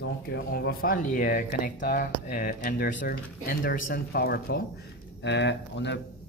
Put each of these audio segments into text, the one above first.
Donc, on va faire les connecteurs Anderson PowerPole.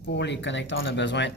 Pour les connecteurs, on a besoin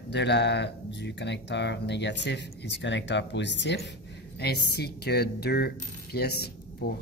du connecteur négatif et du connecteur positif, ainsi que 2 pièces pour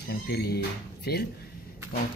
crimper les fils. Donc,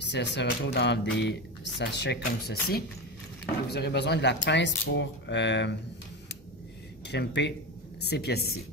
ça se retrouve dans des sachets comme ceci. Et vous aurez besoin de la pince pour crimper ces pièces-ci.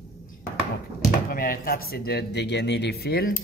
Donc, la première étape, c'est de dégainer les fils,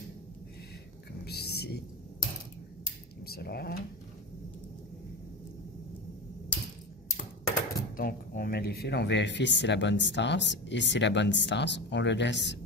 comme ceci, comme cela. Donc, on met les fils, on vérifie si c'est la bonne distance, et si c'est la bonne distance, on le laisse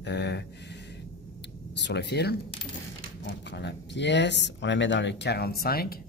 sur le fil. On prend la pièce, on la met dans le 45,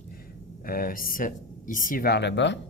ici vers le bas,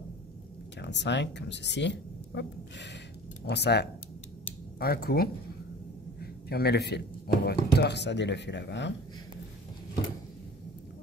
45, comme ceci. Hop. On serre un coup, puis on met le fil. On va torsader le fil avant.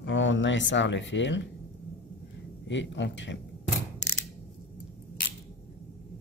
On insère le fil et on crimpe.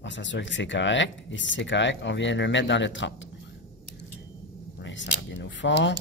On s'assure que c'est correct. Et si c'est correct, on vient le mettre dans le 30. On l'insère bien au fond.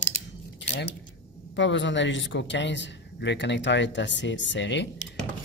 Crimpe. Pas besoin d'aller jusqu'au 15. Le connecteur est assez serré.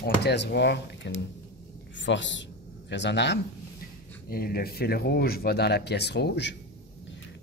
On teste voir avec une force raisonnable. Et le fil rouge va dans la pièce rouge.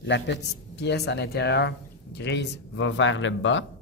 La petite pièce à l'intérieur grise va vers le bas.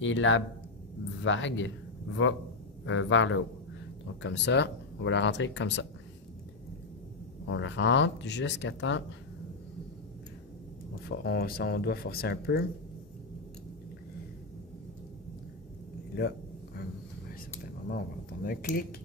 Et la vague va vers le haut. Donc comme ça, on va la rentrer comme ça. On le rentre jusqu'à temps. On doit forcer un peu. Et là, à un certain moment, on va entendre un clic.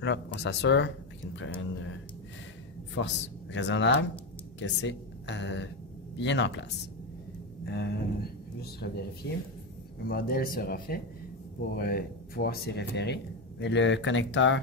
Là, on s'assure avec une force raisonnable que c'est bien en place. Juste revérifier. Le modèle sera fait pour pouvoir s'y référer. Mais le connecteur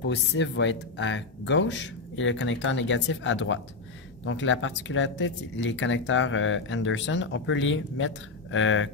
positif va être à gauche et le connecteur négatif à droite. Donc la particularité, les connecteurs Anderson, on peut les mettre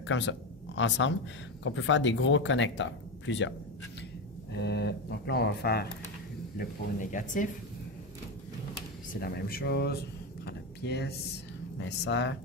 comme ça, ensemble. Donc, on peut faire des gros connecteurs, plusieurs. Donc là, on va faire le pôle négatif. C'est la même chose. On prend la pièce, on insère.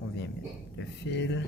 On vient mettre le fil.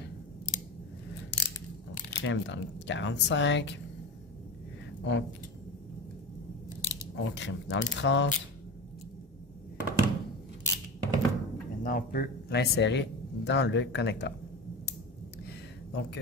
On crimpe dans le 45. On crimpe dans le 30. Maintenant, on peut l'insérer dans le connecteur. Donc,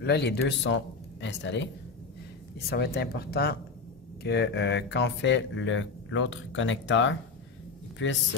là, les deux sont installés. Et ça va être important que quand on fait l'autre connecteur, il puisse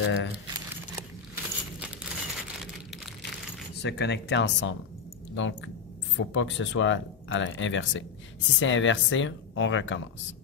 se connecter ensemble. Donc, il ne faut pas que ce soit inversé. Si c'est inversé, on recommence.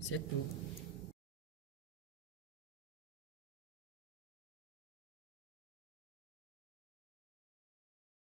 C'est tout.